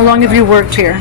How long have you worked here?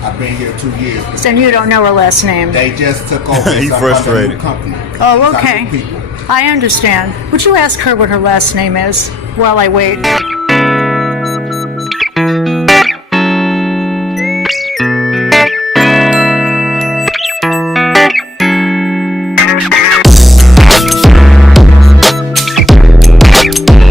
I've been here 2 years. Then you don't know her last name. They just took over. He's frustrated. Company. Oh, It's okay. our new people. I understand. Would you ask her what her last name is while I wait?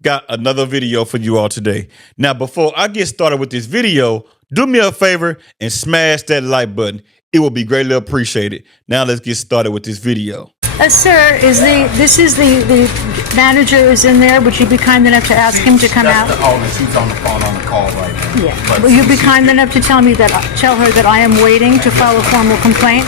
Got another video for you all today. Now, before I get started with this video, do me a favor and smash that like button. It will be greatly appreciated. Now let's get started with this video. Sir, this is the manager is in there. Would you be kind enough to ask him to come out? That's the owner. She's on the phone on the call right now. Yeah. But Will you be kind enough to tell her that I am waiting to file a formal complaint?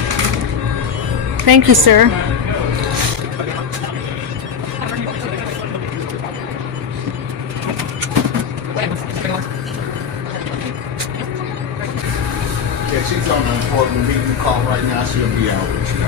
Thank you, sir. Yeah, she's on an important meeting call right now. She'll be out with you.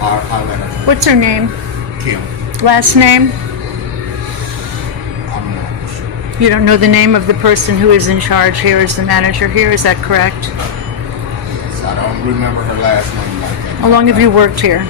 I'll let her know. What's her name? Kim. Last name? I'm not sure. You don't know the name of the person who is in charge here, is the manager here, is that correct? Yes, I don't remember her last name like that. How long have you worked here?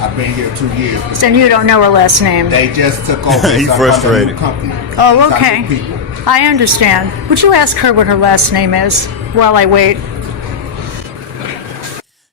I've been here 2 years. Then you don't know her last name. They just took over. He's frustrated. Company. Oh, It's our okay. new people. I understand. Would you ask her what her last name is while I wait?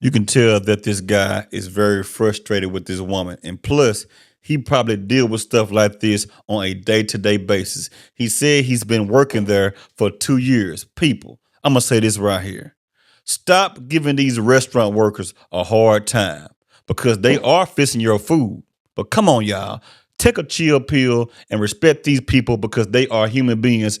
You can tell that this guy is very frustrated with this woman. And plus, he probably deal with stuff like this on a day-to-day basis. He said he's been working there for 2 years. People, I'm going to say this right here. Stop giving these restaurant workers a hard time because they are fixing your food. But come on, y'all. Take a chill pill and respect these people because they are human beings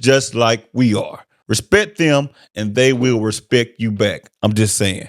just like we are. Respect them and they will respect you back. I'm just saying.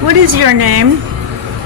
What is your name?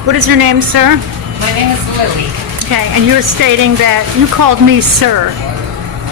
What is your name, sir? My name is Lily. Okay, and you're stating that you called me sir,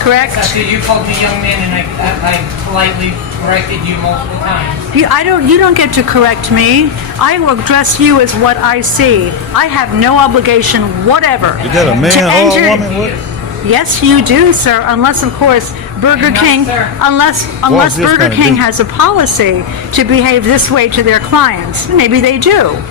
correct? You called me young man, and I politely corrected you multiple times. You don't get to correct me. I will address you as what I see. I have no obligation whatever. Is that a man to or a enter- woman? What? Yes, you do, sir. Unless, of course, Burger Not, King, sir. unless this Burger gonna King do? has a policy to behave this way to their clients. Maybe they do.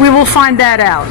We will find that out.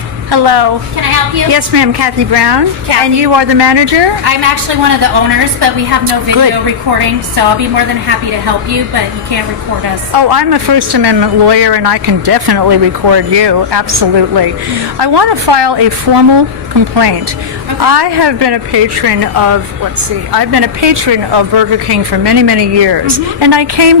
Hello. Can I help you? Yes, ma'am, Kathy Brown. Kathy. And you are the manager? I'm actually one of the owners, but we have no video Good. recording, so I'll be more than happy to help you, but you can't record us. Oh, I'm a First Amendment lawyer, and I can definitely record you. Absolutely. I want to file a formal complaint. I have been a patron of, I've been a patron of Burger King for many, many years. And I came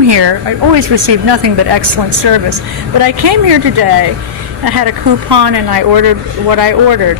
here, I always received nothing but excellent service. But I came here today, I had a coupon, and I ordered what I ordered.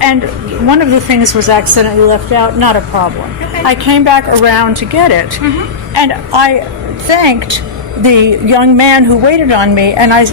And one of the things was accidentally left out, not a problem. Okay. I came back around to get it, and I thanked the young man who waited on me, and I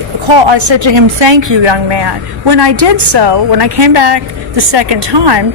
said to him, "Thank you, young man." When I did so, when I came back the second time,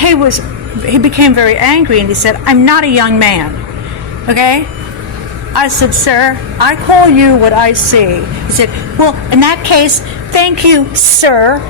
he became very angry, and he said, "I'm not a young man." Okay? I said, "Sir, I call you what I see." He said, "Well, in that case, thank you, sir,"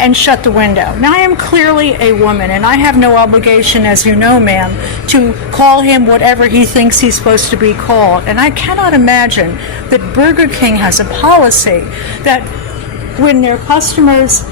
and shut the window. Now, I am clearly a woman, and I have no obligation, as you know, ma'am, to call him whatever he thinks he's supposed to be called. And I cannot imagine that Burger King has a policy that when their customers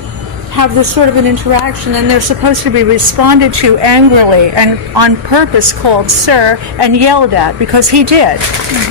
have this sort of an interaction, and they're supposed to be responded to angrily and on purpose called sir and yelled at, because he did.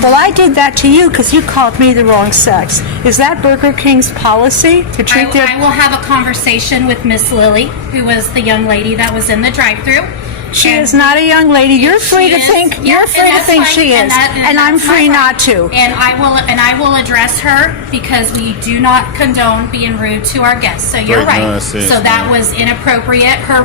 Well, I did that to you because you called me the wrong sex. Is that Burger King's policy to treat their... I will have a conversation with Miss Lily, who was the young lady that was in the drive-thru. She is not a young lady. You're free to think. You're free to think she is, and I'm free not to. And I will address her because we do not condone being rude to our guests. So you're Great right. nonsense, So that was inappropriate. Her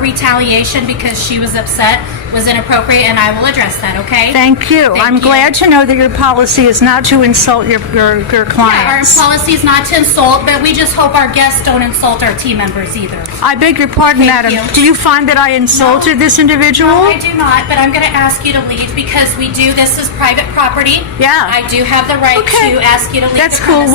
retaliation because she was upset was inappropriate, and I will address that, okay? Thank you. I'm you. glad to know that your policy is not to insult your Yeah, our clients. policy is not to insult, but we just hope our guests don't insult our team members either. I beg your pardon, Thank madam. you. Do you find that I insulted this individual? No, I do not, but I'm going to ask you to leave because this is private property. Yeah. I do have the right Okay. to ask you to leave That's the cool. premises.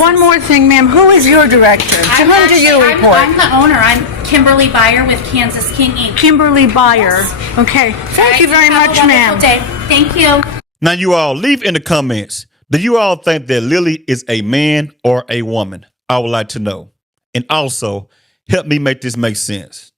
One more thing, ma'am. Who is your director? To whom do you report? I'm the owner. I'm Kimberly Byer with Kansas King Inc. Kimberly Byer. Okay. Thank you very Have a much, wonderful ma'am. day. Thank you. Now, you all leave in the comments. Do you all think that Lily is a man or a woman? I would like to know. And also, help me make this make sense.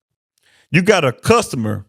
You got a customer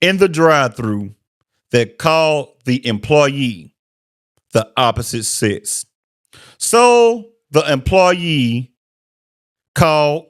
in the drive-thru that called the employee the opposite sex. So the employee called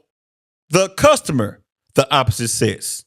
the customer the opposite sex.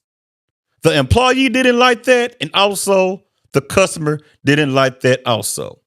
The employee didn't like that, and also the customer didn't like that also.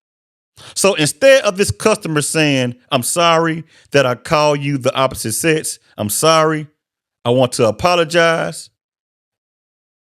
So instead of this customer saying, I'm sorry that I call you the opposite sex, I'm sorry, I want to apologize.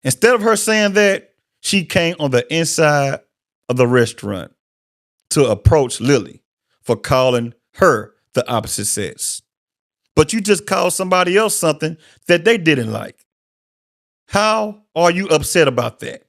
Instead of her saying that, she came on the inside of the restaurant to approach Lily for calling her the opposite sex. But you just called somebody else something that they didn't like. How are you upset about that?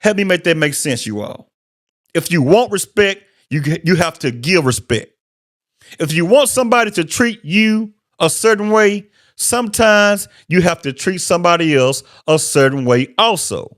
Help me make that make sense, you all. If you want respect, you have to give respect. If you want somebody to treat you a certain way, sometimes you have to treat somebody else a certain way also.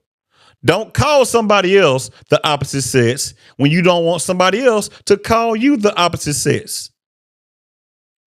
Don't call somebody else the opposite sex when you don't want somebody else to call you the opposite sex.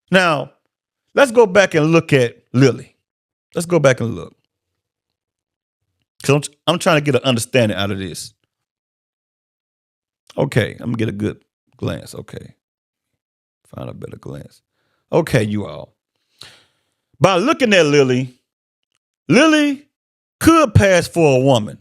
Now, let's go back and look at Lily. Let's go back and look. Because I'm trying to get an understanding out of this. Okay, I'm going to get a good glance. Okay. Find a better glance. Okay, you all. By looking at Lily, Lily could pass for a woman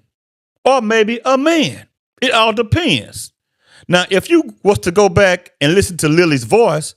or maybe a man. It all depends. Now, if you was to go back and listen to Lily's voice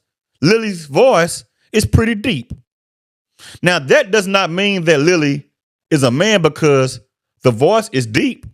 is pretty deep. Now, that does not mean that Lily is a man because the voice is deep.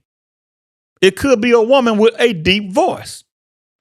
It could be a woman with a deep voice.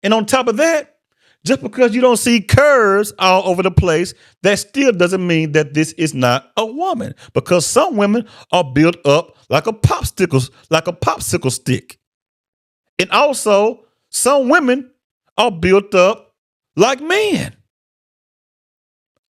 And on top of that, just because you don't see curves all over the place, that still doesn't mean that this is not a woman. Because some women are built up like a popsicle stick. And also, some women are built up like men.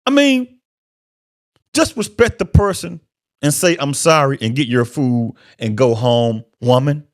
I mean, just respect the person and say, I'm sorry, and get your food and go home, woman.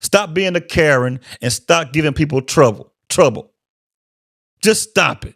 Stop being a Karen and stop giving people trouble. Just stop it.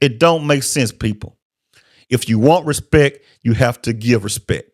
It don't make sense, people. If you want respect, you have to give respect.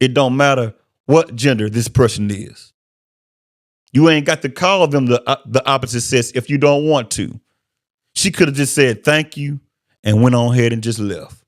It don't matter what gender this person is. You ain't got to call them the opposite sex if you don't want to. She could have just said thank you and went on ahead and just left.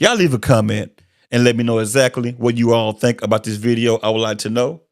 Y'all leave a comment and let me know exactly what you all think about this video. I would like to know,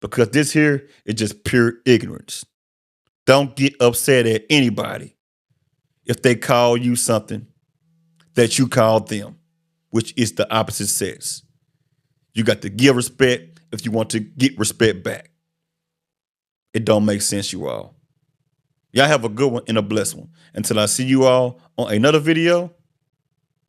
because this here is just pure ignorance. Don't get upset at anybody if they call you something that you called them, which is the opposite sex. You got to give respect if you want to get respect back. It don't make sense, you all. Y'all have a good one and a blessed one. Until I see you all on another video.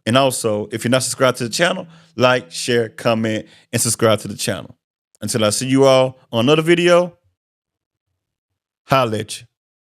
And also, if you're not subscribed to the channel, like, share, comment, and subscribe to the channel. Until I see you all on another video, holla at you.